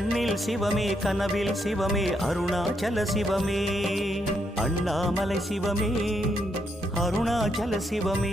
கண்ணில் சிவமே கனவில் சிவமே அருணாச்சல சிவமே அண்ணாமலை சிவமே அருணாச்சல சிவமே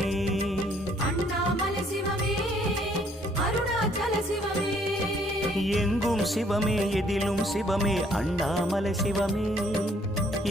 அண்ணாமலை சிவமே அருணாச்சல சிவமே எங்கும் சிவமே எதிலும் சிவமே அண்ணாமலை சிவமே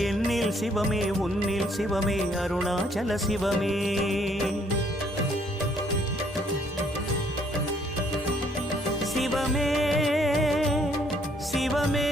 என்னில் சிவமே உன்னில் சிவமே அருணாச்சல சிவமே சிவமே சிவமே